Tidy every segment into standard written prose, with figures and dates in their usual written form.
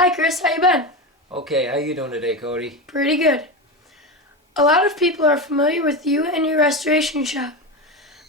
Hi Chris, how you been? Okay, how you doing today, Cody? Pretty good. A lot of people are familiar with you and your restoration shop.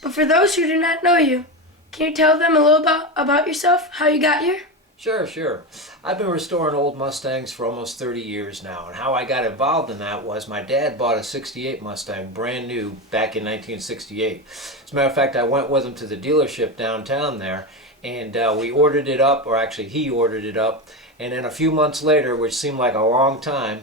But for those who do not know you, can you tell them a little about yourself, how you got here? Sure. I've been restoring old Mustangs for almost 30 years now, and how I got involved in that was my dad bought a 68 Mustang, brand new, back in 1968. As a matter of fact, I went with him to the dealership downtown there, and we ordered it up, or actually he ordered it up, and then a few months later, which seemed like a long time,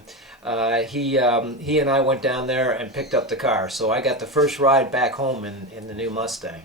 he and I went down there and picked up the car. So I got the first ride back home in the new Mustang.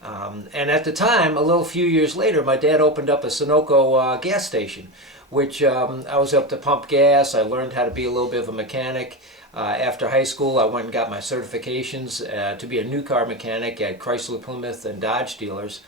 And at the time, a few years later, my dad opened up a Sunoco gas station, which I was up to pump gas. I learned how to be a little bit of a mechanic. After high school, I went and got my certifications to be a new car mechanic at Chrysler, Plymouth, and Dodge dealers,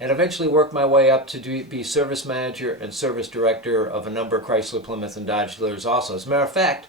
and eventually worked my way up to be service manager and service director of a number of Chrysler, Plymouth, and Dodge dealers also. As a matter of fact,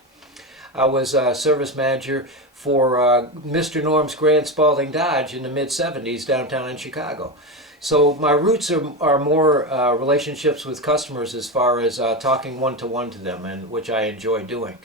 I was service manager for Mr. Norm's Grand Spalding Dodge in the mid-'70s downtown in Chicago. So my roots are more relationships with customers as far as talking one-to-one to them, and which I enjoy doing.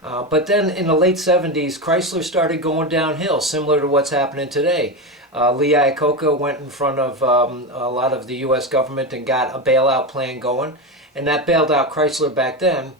But then in the late 70s, Chrysler started going downhill, similar to what's happening today. Lee Iacocca went in front of a lot of the U.S. government and got a bailout plan going, and that bailed out Chrysler back then.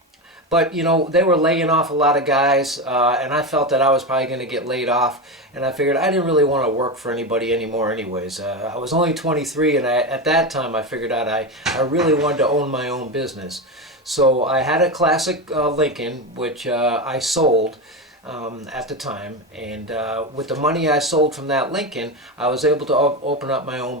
But, you know, they were laying off a lot of guys, and I felt that I was probably going to get laid off, and I figured I didn't really want to work for anybody anymore anyways. I was only 23, and at that time I figured out I really wanted to own my own business. So I had a classic Lincoln, which I sold at the time, and with the money I sold from that Lincoln, I was able to open up my own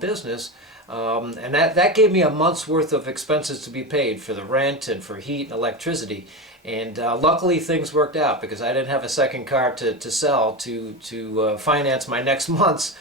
business. And that gave me a month's worth of expenses to be paid for the rent and for heat and electricity. And luckily things worked out because I didn't have a second car to sell to finance my next month's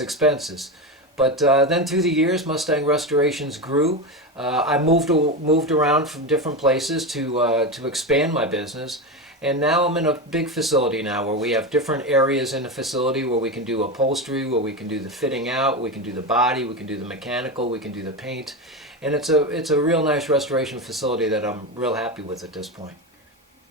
expenses. But then through the years, Mustang restorations grew. I moved around from different places to expand my business. And now I'm in a big facility now where we have different areas in the facility where we can do upholstery, where we can do the fitting out, we can do the body, we can do the mechanical, we can do the paint. And it's a real nice restoration facility that I'm real happy with at this point.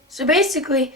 So basically,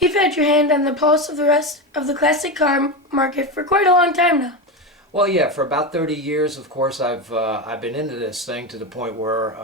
you've had your hand on the pulse of the rest of the classic car market for quite a long time now. Well, yeah, for about 30 years, of course, I've been into this thing to the point where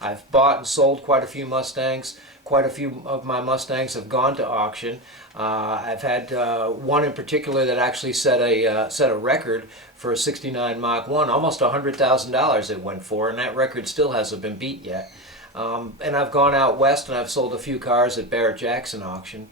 I've bought and sold quite a few Mustangs. Quite a few of my Mustangs have gone to auction. I've had one in particular that actually set a record for a '69 Mach 1, almost $100,000 it went for, and that record still hasn't been beat yet. And I've gone out west and I've sold a few cars at Barrett-Jackson auction.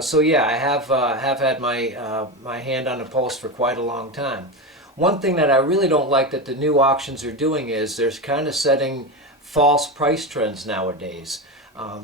So yeah, I have had my hand on the pulse for quite a long time. One thing that I really don't like that the new auctions are doing is they're kind of setting false price trends nowadays.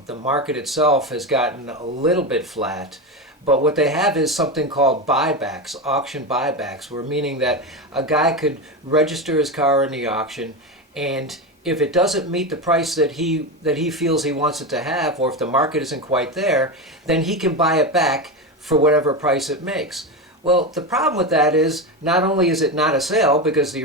The market itself has gotten a little bit flat, but what they have is something called buybacks, auction buybacks, where meaning that a guy could register his car in the auction, and if it doesn't meet the price that he feels he wants it to have, or if the market isn't quite there, then he can buy it back for whatever price it makes. Well, the problem with that is not only is it not a sale because the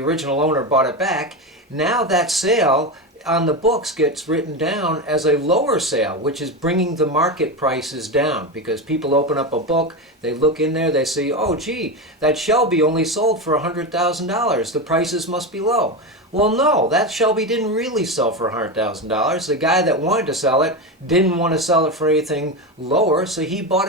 original owner bought it back, now that sale on the books gets written down as a lower sale, which is bringing the market prices down because people open up a book, they look in there, they see, oh gee, that Shelby only sold for $100,000, the prices must be low. Well, no, that Shelby didn't really sell for $100,000. The guy that wanted to sell it didn't want to sell it for anything lower, so he bought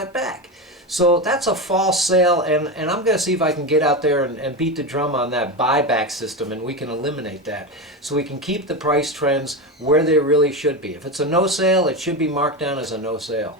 it back. So that's a false sale, and I'm going to see if I can get out there and beat the drum on that buyback system, and we can eliminate that. So we can keep the price trends where they really should be. If it's a no sale, it should be marked down as a no sale.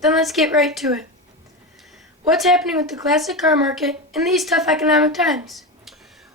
Then let's get right to it. What's happening with the classic car market in these tough economic times?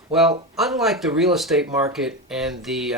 Well, unlike the real estate market and the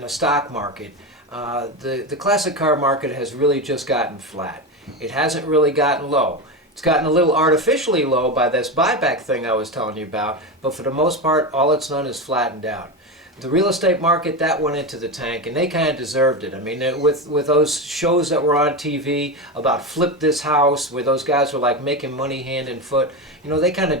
stock market, the classic car market has really just gotten flat. It hasn't really gotten low. It's gotten a little artificially low by this buyback thing I was telling you about, but for the most part, all it's done is flattened out. The real estate market, that went into the tank, and they kind of deserved it. I mean, with those shows that were on TV about flip this house, where those guys were like making money hand and foot, you know, they kind of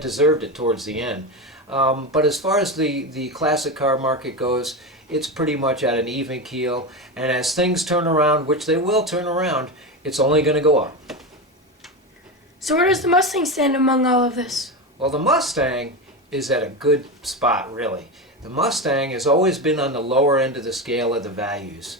deserved it towards the end. But as far as the classic car market goes, it's pretty much at an even keel. And as things turn around, which they will turn around, it's only going to go up. So where does the Mustang stand among all of this? Well, the Mustang is at a good spot, really. The Mustang has always been on the lower end of the scale of the values,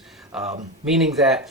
meaning that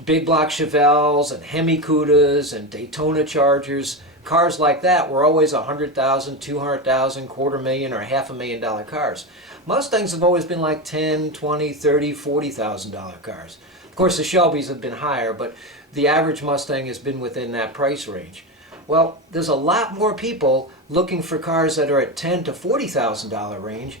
big block Chevelles and Hemi Cudas and Daytona Chargers, cars like that were always $100,000, $200,000, $250,000, or $500,000 cars. Mustangs have always been like $10,000, $20,000, $30,000, $40,000 cars. Of course, the Shelbys have been higher, but the average Mustang has been within that price range. Well, there's a lot more people looking for cars that are at $10,000 to $40,000 range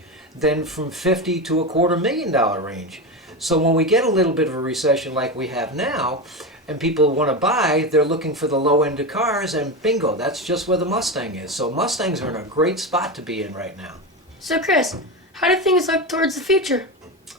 than from $50,000 to $250,000 range. So when we get a little bit of a recession like we have now, and people want to buy, they're looking for the low end of cars, and bingo, that's just where the Mustang is. So Mustangs are in a great spot to be in right now. So Chris, how do things look towards the future?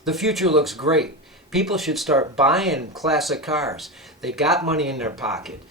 The future looks great. People should start buying classic cars. They got money in their pocket.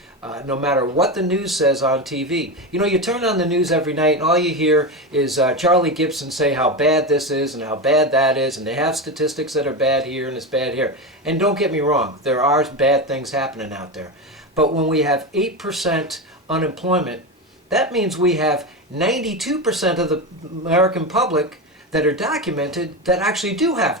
No matter what the news says on TV. You know, you turn on the news every night and all you hear is Charlie Gibson say how bad this is and how bad that is, and they have statistics that are bad here and it's bad here. And don't get me wrong, there are bad things happening out there. But when we have 8% unemployment, that means we have 92% of the American public that are documented that actually do have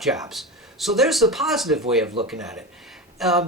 jobs. So there's the positive way of looking at it.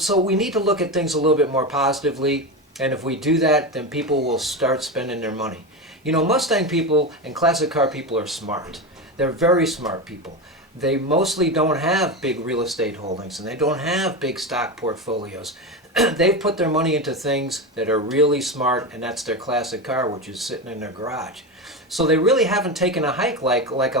So we need to look at things a little bit more positively, and if we do that, then people will start spending their money. You know, Mustang people and classic car people are smart. They're very smart people. They mostly don't have big real estate holdings, and they don't have big stock portfolios. They've put their money into things that are really smart, and that's their classic car, which is sitting in their garage. So they really haven't taken a hike like a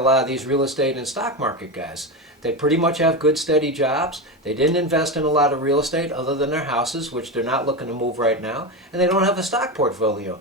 lot of these real estate and stock market guys. They pretty much have good, steady jobs. They didn't invest in a lot of real estate other than their houses, which they're not looking to move right now, and they don't have a stock portfolio.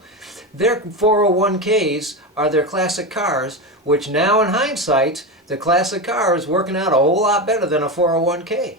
Their 401ks are their classic cars, which now in hindsight, the classic car is working out a whole lot better than a 401k.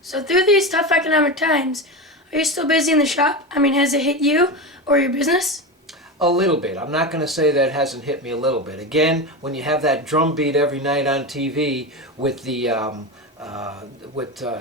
So through these tough economic times, are you still busy in the shop? I mean, has it hit you or your business? A little bit. I'm not going to say that it hasn't hit me a little bit. Again, when you have that drum beat every night on TV with the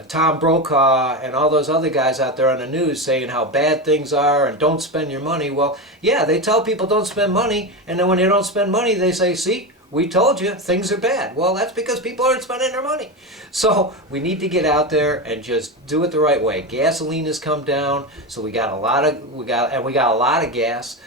Tom Brokaw and all those other guys out there on the news saying how bad things are and don't spend your money. Well, yeah, they tell people don't spend money, and then when they don't spend money, they say, see, we told you things are bad. Well, that's because people aren't spending their money. So we need to get out there and just do it the right way. Gasoline has come down, so we got a lot of gas.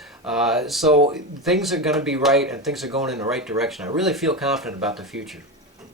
So things are going to be right, and things are going in the right direction. I really feel confident about the future.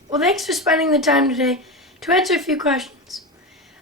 Well, thanks for spending the time today to answer a few questions.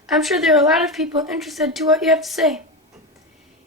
I'm sure there are a lot of people interested to what you have to say.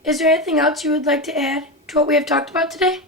Is there anything else you would like to add to what we have talked about today?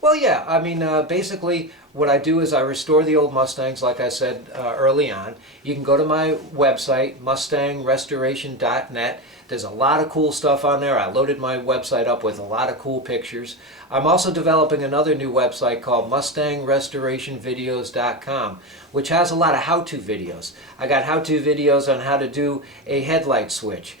Well, yeah. I mean, basically, what I do is I restore the old Mustangs, like I said early on. You can go to my website, mustangrestoration.net. There's a lot of cool stuff on there. I loaded my website up with a lot of cool pictures. I'm also developing another new website called mustangrestorationvideos.com, which has a lot of how-to videos. I got how-to videos on how to do a headlight switch,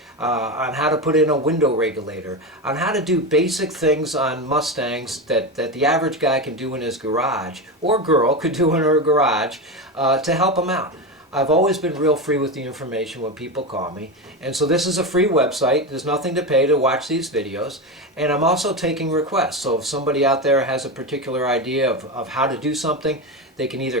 on how to put in a window regulator, on how to do basic things on Mustangs that the average guy can do in his garage, or girl could do in her garage, to help them out. I've always been real free with the information when people call me, and so this is a free website. There's nothing to pay to watch these videos, and I'm also taking requests. So if somebody out there has a particular idea of how to do something, they can either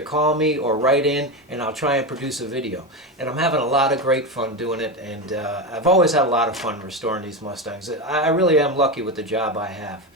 call me or write in, and I'll try and produce a video. And I'm having a lot of great fun doing it, and I've always had a lot of fun restoring these Mustangs. I really am lucky with the job I have.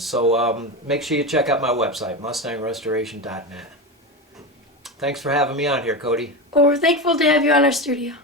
So make sure you check out my website, mustangrestoration.net. Thanks for having me on here, Cody. Well, we're thankful to have you on our studio.